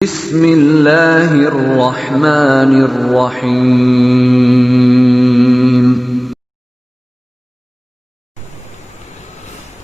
بسم اللہ الرحمن الرحیم۔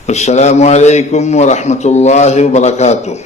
السلام علیکم ورحمۃ اللہ وبرکاتہ۔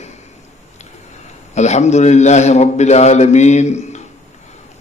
الحمد للہ رب العالمین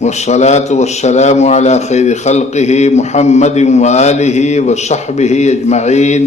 والصلاة والسلام علی خیر خلقہ محمد وآلہ وصحبہ اجمعین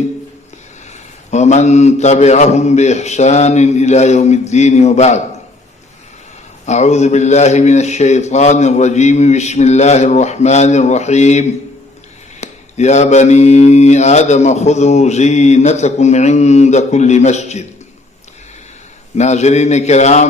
ومن تبعهم بإحسان إلى يوم الدین وبعد۔ اعوذ باللہ من الشیطان الرجیم، بسم اللہ الرحمن الرحیم۔ یا بنی آدم خذوا زینتکم عند کل مسجد۔ ناظرین کرام،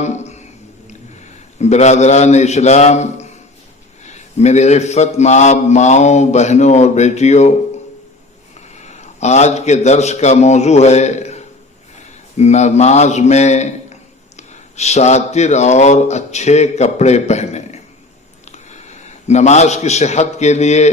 برادران اسلام، میرے عفت مآب ماؤں، بہنوں اور بیٹیوں، آج کے درس کا موضوع ہے نماز میں ساتر اور اچھے کپڑے پہنے۔ نماز کی صحت کے لیے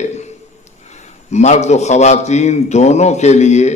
مرد و خواتین دونوں کے لیے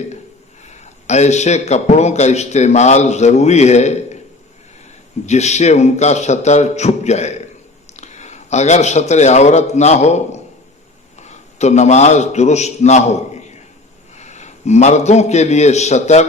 ایسے کپڑوں کا استعمال ضروری ہے جس سے ان کا ستر چھپ جائے۔ اگر ستر عورت نہ ہو تو نماز درست نہ ہوگی۔ مردوں کے لیے ستر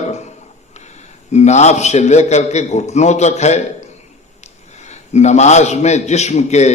ناف سے لے کر کے گھٹنوں تک ہے۔ نماز میں جسم کے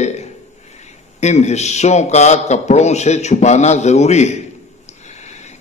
ان حصوں کا کپڑوں سے چھپانا ضروری ہے۔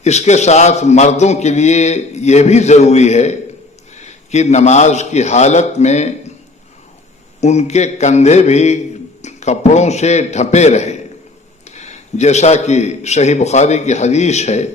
اس کے ساتھ مردوں کے لیے یہ بھی ضروری ہے کہ نماز کی حالت میں ان کے کندھے بھی کپڑوں سے ڈھپے رہے، جیسا کہ صحیح بخاری کی حدیث ہے۔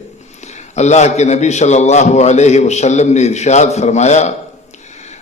اللہ کے نبی صلی اللہ علیہ وسلم نے ارشاد فرمایا،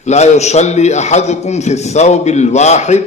لا يصلي احدكم في الثوب الواحد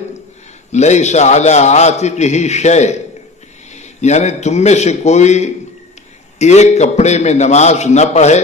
ليس على عاتقه شيء، یعنی تم میں سے کوئی ایک کپڑے میں نماز نہ پڑھے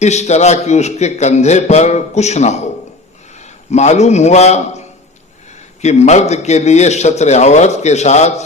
اس طرح کہ اس کے کندھے پر کچھ نہ ہو۔ معلوم ہوا کہ مرد کے لیے ستر عورت کے ساتھ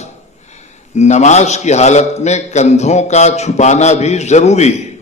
نماز کی حالت میں کندھوں کا چھپانا بھی ضروری ہے۔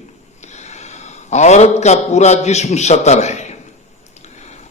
عورت کا پورا جسم ستر ہے۔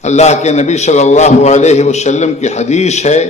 اللہ کے نبی صلی اللہ علیہ وسلم کی حدیث ہے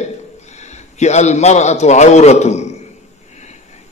کہ المرأۃ عورۃ،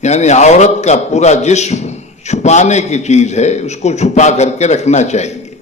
یعنی عورت کا پورا جسم چھپانے کی چیز ہے، اس کو چھپا کر کے رکھنا چاہیے۔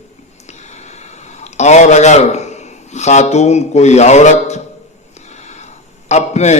اور اگر خاتون کوئی عورت اپنے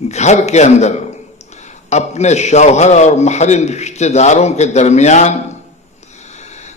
گھر کے اندر اپنے شوہر اور محرم رشتہ داروں کے درمیان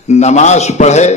نماز پڑھے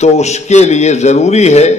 تو اس کے لیے ضروری ہے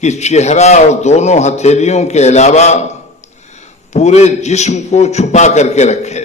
کہ چہرہ اور دونوں ہتھیلیوں کے علاوہ پورے جسم کو چھپا کر کے رکھے۔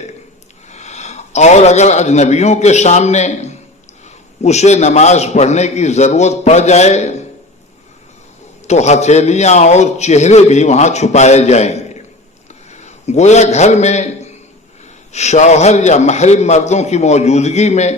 اور اگر اجنبیوں کے سامنے اسے نماز پڑھنے کی ضرورت پڑ جائے تو ہتھیلیاں اور چہرے بھی وہاں چھپائے جائیں گے۔ گویا گھر میں شوہر یا محرم مردوں کی موجودگی میں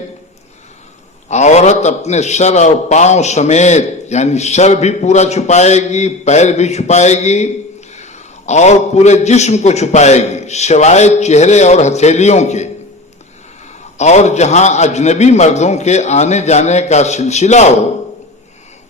عورت اپنے سر اور پاؤں سمیت، یعنی سر بھی پورا چھپائے گی، پیر بھی چھپائے گی اور پورے جسم کو چھپائے گی سوائے چہرے اور ہتھیلیوں کے۔ اور جہاں اجنبی مردوں کے آنے جانے کا سلسلہ ہو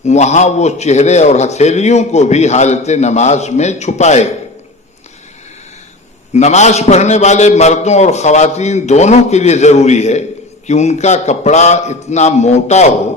وہاں وہ چہرے اور ہتھیلیوں کو بھی حالت نماز میں چھپائے گی۔ نماز پڑھنے والے مردوں اور خواتین دونوں کے لیے ضروری ہے کہ ان کا کپڑا اتنا موٹا ہو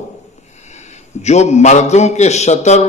جو مردوں کے ستر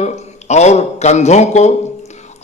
اور کندھوں کو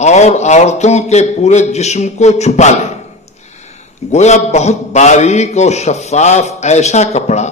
اور عورتوں کے پورے جسم کو چھپا لے۔ گویا بہت باریک اور شفاف ایسا کپڑا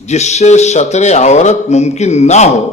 جس سے ستر عورت ممکن نہ ہو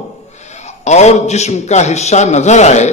اور جسم کا حصہ نظر آئے،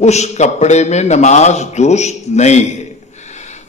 اس کپڑے میں نماز درست نہیں ہے۔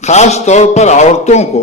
خاص طور پر عورتوں کو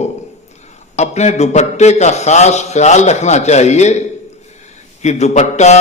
اپنے دوپٹے کا خاص خیال رکھنا چاہیے کہ دوپٹہ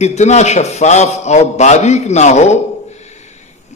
اتنا شفاف اور باریک نہ ہو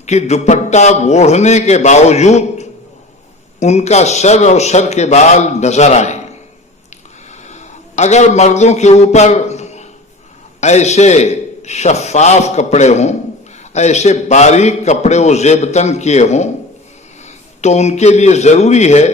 کہ دوپٹہ اوڑھنے کے باوجود ان کا سر اور سر کے بال نظر آئیں۔ اگر مردوں کے اوپر ایسے شفاف کپڑے ہوں، ایسے باریک کپڑے وہ زیبتن کیے ہوں تو ان کے لیے ضروری ہے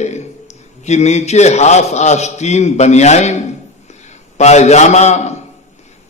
کہ نیچے ہاف آستین بنیان، پائجامہ،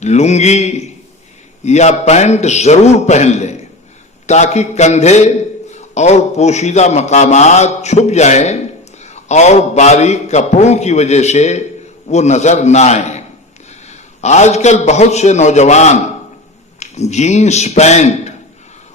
لنگی یا پینٹ ضرور پہن لیں تاکہ کندھے اور پوشیدہ مقامات چھپ جائیں اور باریک کپڑوں کی وجہ سے وہ نظر نہ آئیں۔ آج کل بہت سے نوجوان جینس پینٹ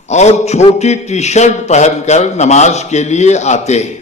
اور چھوٹی ٹی شرٹ پہن کر نماز کے لیے آتے ہیں۔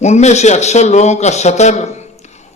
ان میں سے اکثر لوگوں کا سطر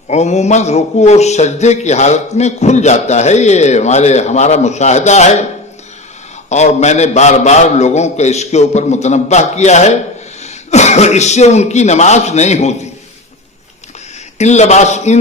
عموماً رکوع اور سجدے کی حالت میں کھل جاتا ہے، یہ ہمارا مشاہدہ ہے، اور میں نے بار بار لوگوں کو اس کے اوپر متنبہ کیا ہے۔ اس سے ان کی نماز نہیں ہوتی۔ ان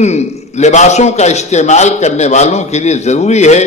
لباسوں کا استعمال کرنے والوں کے لیے ضروری ہے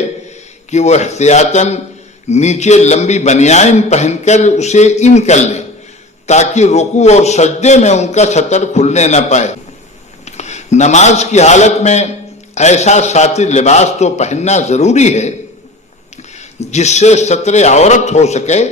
کہ وہ احتیاطاً نیچے لمبی بنیان پہن کر اسے ان کر لیں تاکہ رکوع اور سجدے میں ان کا سطر کھلنے نہ پائے۔ نماز کی حالت میں ایسا ساتر لباس تو پہننا ضروری ہے جس سے ستر عورت ہو سکے۔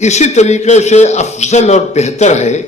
اسی طریقے سے افضل اور بہتر ہے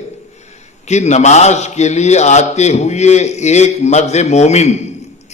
کہ نماز کے لیے آتے ہوئے ایک مرد مومن،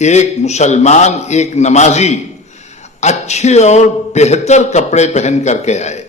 ایک مسلمان، ایک نمازی اچھے اور بہتر کپڑے پہن کر کے آئے۔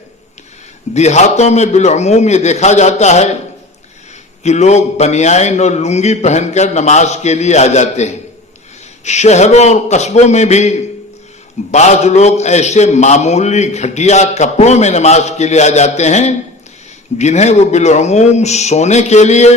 دیہاتوں میں بالعموم یہ دیکھا جاتا ہے کہ لوگ بنیان اور لنگی پہن کر نماز کے لیے آ جاتے ہیں۔ شہروں اور قصبوں میں بھی بعض لوگ ایسے معمولی گھٹیا کپڑوں میں نماز کے لیے آ جاتے ہیں جنہیں وہ بالعموم سونے کے لیے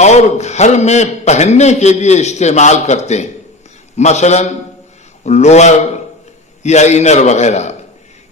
اور گھر میں پہننے کے لیے استعمال کرتے ہیں، مثلا لوور یا انر وغیرہ۔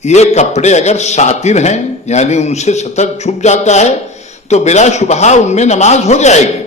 یہ کپڑے اگر ساتر ہیں یعنی ان سے سطر چھپ جاتا ہے تو بلا شبہ ان میں نماز ہو جائے گی،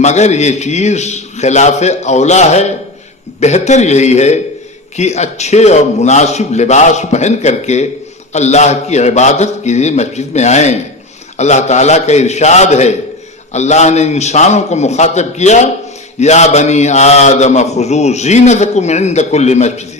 مگر یہ چیز خلاف اولا ہے۔ بہتر یہی ہے کہ اچھے اور مناسب لباس پہن کر کے اللہ کی عبادت کے لیے مسجد میں آئیں۔ اللہ تعالیٰ کا ارشاد ہے، اللہ نے انسانوں کو مخاطب کیا، یا بنی آدم خذوا زینتکم عند کل مسجد،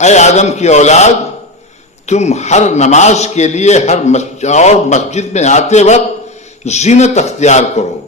اے آدم کی اولاد تم ہر نماز کے لیے اور مسجد میں آتے وقت زینت اختیار کرو۔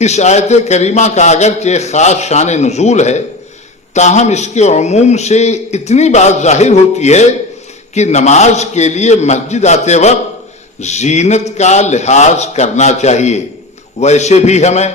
اس آیت کریمہ کا اگرچہ ایک خاص شان نزول ہے، تاہم اس کے عموم سے اتنی بات ظاہر ہوتی ہے کہ نماز کے لیے مسجد آتے وقت زینت کا لحاظ کرنا چاہیے۔ ویسے بھی ہمیں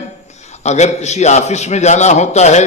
اگر کسی آفس میں جانا ہوتا ہے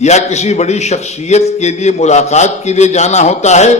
یا کسی بڑی شخصیت کے لیے ملاقات کے لیے جانا ہوتا ہے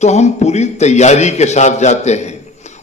تو ہم پوری تیاری کے ساتھ جاتے ہیں،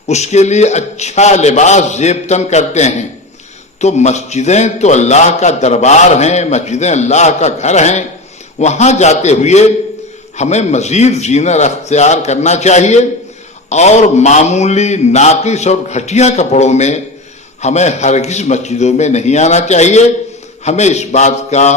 اس کے لیے اچھا لباس زیب تن کرتے ہیں۔ تو مسجدیں تو اللہ کا دربار ہیں، مسجدیں اللہ کا گھر ہیں، وہاں جاتے ہوئے ہمیں مزید زینت اختیار کرنا چاہیے، اور معمولی ناقص اور گھٹیا کپڑوں میں ہمیں ہرگز مسجدوں میں نہیں آنا چاہیے۔ ہمیں اس بات کا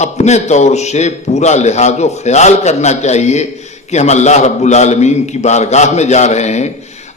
اپنے طور سے پورا لحاظ و خیال کرنا چاہیے کہ ہم اللہ رب العالمین کی بارگاہ میں جا رہے ہیں،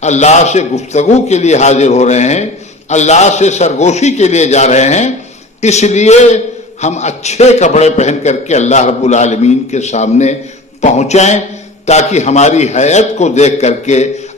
اللہ سے گفتگو کے لیے حاضر ہو رہے ہیں، اللہ سے سرگوشی کے لیے جا رہے ہیں، اس لیے ہم اچھے کپڑے پہن کر کے اللہ رب العالمین کے سامنے پہنچیں تاکہ ہماری حیات کو دیکھ کر کے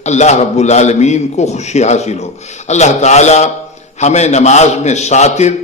اللہ رب العالمین کو خوشی حاصل ہو۔ اللہ تعالی ہمیں نماز میں ساتر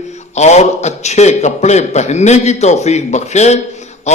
اور اچھے کپڑے پہننے کی توفیق بخشے،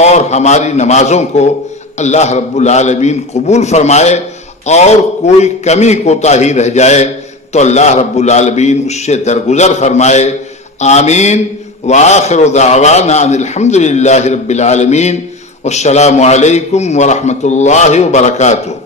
اور ہماری نمازوں کو اللہ رب العالمین قبول فرمائے، اور کوئی کمی کوتاہی رہ جائے تو اللہ رب العالمین اس سے درگزر فرمائے۔ آمین۔ وآخر دعوانا ان الحمد للہ رب العالمین، والسلام علیکم ورحمۃ اللہ وبرکاتہ۔